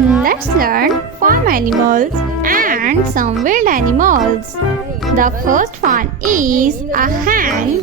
Let's learn farm animals and some wild animals. The first one is a hen.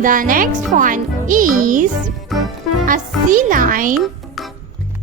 The next one is a sea lion.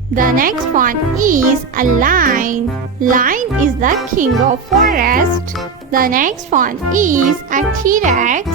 The next one is a lion. Lion is the king of forest. The next one is a T-Rex.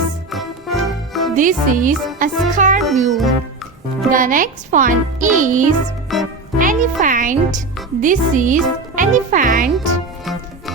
This is a scarabeo. The next one is elephant. This is elephant.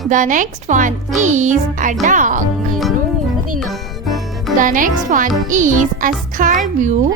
The next one is a dog. The next one is a scarabeo.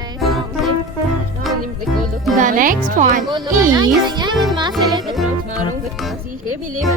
The next one is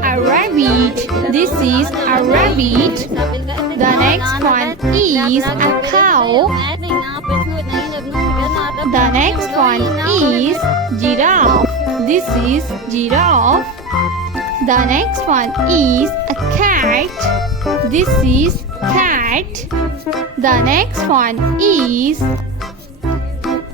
a rabbit. This is a rabbit. The next one is a cow. The next one is giraffe. This is giraffe. The next one is a cat. This is cat. The next one is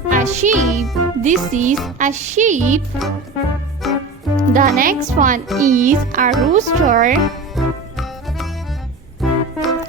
a sheep. This is a sheep. The next one is a rooster.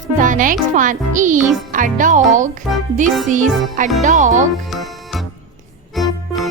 The next one is a dog. This is a dog.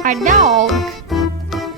A dog.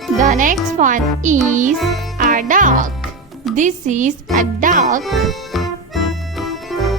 The next one is a duck. This is a duck.